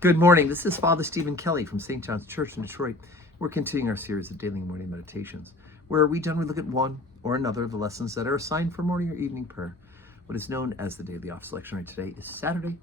Good morning. This is Father Stephen Kelly from St. John's Church in Detroit. We're continuing our series of daily morning meditations, where we generally look at one or another of the lessons that are assigned for morning or evening prayer. What is known as the daily office lectionary today is Saturday.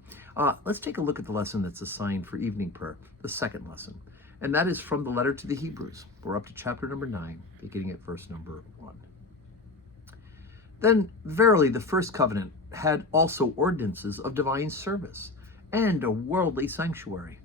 Let's take a look at the lesson that's assigned for evening prayer, the second lesson, and that is from the letter to the Hebrews. We're up to chapter number 9, beginning at verse number 1. Then verily the first covenant had also ordinances of divine service, and a worldly sanctuary.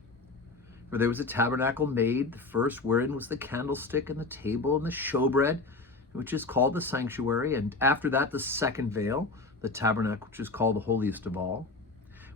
For there was a tabernacle made, the first wherein was the candlestick and the table and the showbread, which is called the sanctuary, and after that the second veil, the tabernacle which is called the holiest of all,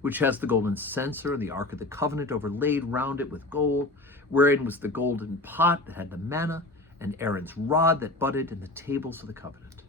which has the golden censer and the ark of the covenant overlaid round it with gold, wherein was the golden pot that had the manna, and Aaron's rod that budded, and the tables of the covenant.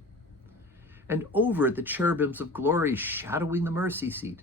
And over it the cherubims of glory shadowing the mercy seat,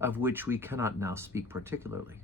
of which we cannot now speak particularly.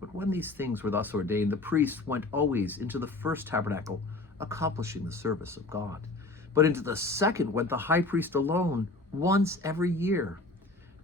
But when these things were thus ordained, the priest went always into the first tabernacle, accomplishing the service of God. But into the second went the high priest alone, once every year,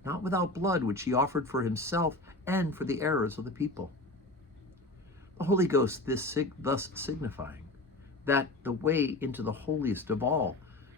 not without blood, which he offered for himself and for the errors of the people. The Holy Ghost thus signifying that the way into the holiest of all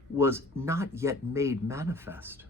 was not yet made manifest,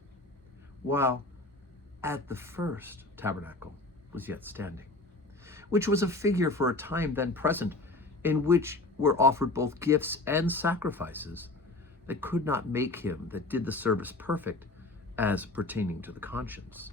while at the first tabernacle was yet standing, which was a figure for a time then present, in which were offered both gifts and sacrifices that could not make him that did the service perfect as pertaining to the conscience,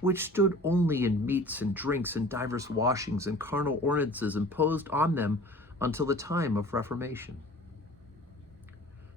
which stood only in meats and drinks and divers washings and carnal ordinances imposed on them until the time of Reformation.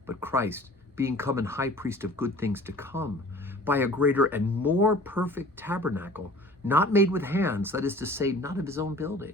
But Christ, being come an high priest of good things to come, by a greater and more perfect tabernacle, not made with hands, that is to say, not of his own building,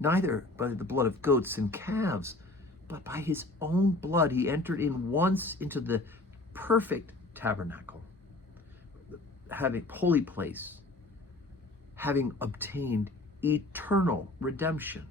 neither by the blood of goats and calves, but by his own blood he entered in once into the perfect tabernacle, having holy place, having obtained eternal redemption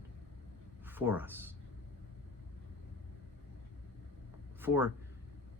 for us. For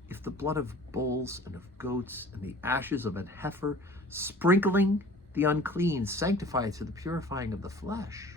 if the blood of bulls and of goats and the ashes of an heifer, sprinkling the unclean, sanctifies to the purifying of the flesh,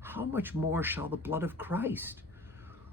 how much more shall the blood of Christ,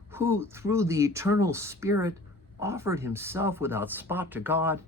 who through the eternal Spirit offered himself without spot to God,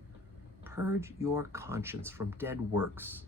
purge your conscience from dead works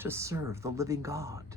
to serve the living God?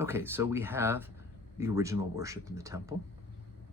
Okay, so we have the original worship in the temple,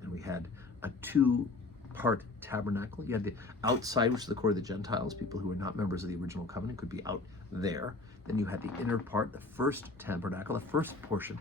and we had a two-part tabernacle. You had the outside, which is the court of the Gentiles. People who were not members of the original covenant could be out there. Then you had the inner part, the first tabernacle, the first portion,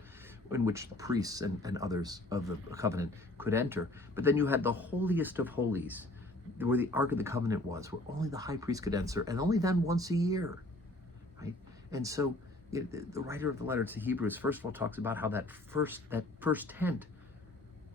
in which the priests and others of the covenant could enter. But then you had the holiest of holies, where the Ark of the Covenant was, where only the high priest could enter, and only then once a year, right? And so the writer of the letter to Hebrews, first of all, talks about how that first tent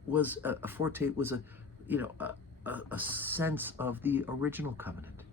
was a foretaste, was a sense of the original covenant.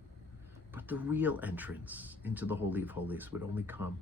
But the real entrance into the Holy of Holies would only come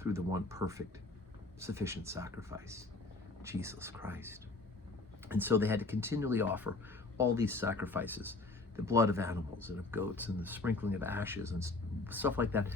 through the one perfect, sufficient sacrifice, Jesus Christ. And so they had to continually offer all these sacrifices, the blood of animals and of goats and the sprinkling of ashes and stuff like that.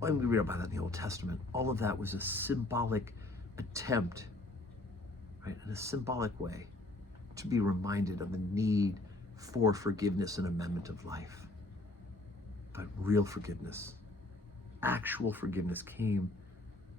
When we read about that in the Old Testament, all of that was a symbolic attempt, right, in a symbolic way, to be reminded of the need for forgiveness and amendment of life. But real forgiveness, actual forgiveness, came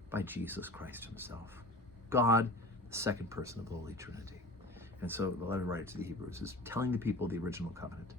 by Jesus Christ himself, God, the second person of the Holy Trinity. And so the letter writer to the Hebrews is telling the people of the original covenant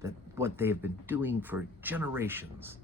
that what they have been doing for generations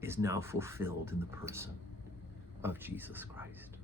is now fulfilled in the person of Jesus Christ.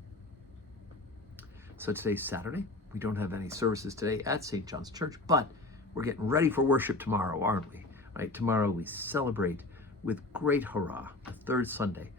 So today's Saturday. We don't have any services today at St. John's Church, but we're getting ready for worship tomorrow, aren't we? Right? Tomorrow we celebrate with great hurrah the third Sunday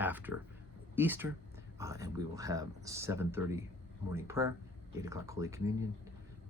after Easter, and we will have 7:30 morning prayer, 8 o'clock Holy Communion,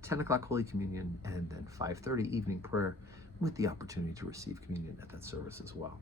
10 o'clock Holy Communion, and then 5:30 evening prayer with the opportunity to receive communion at that service as well.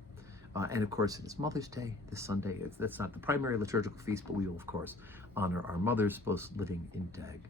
And of course, it is Mother's Day this Sunday. That's not the primary liturgical feast, but we will, of course, honor our mothers, both living and dead,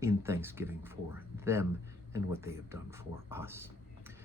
in thanksgiving for them and what they have done for us.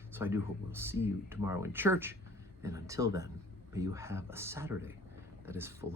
So I do hope we'll see you tomorrow in church. And until then, but you have a Saturday that is full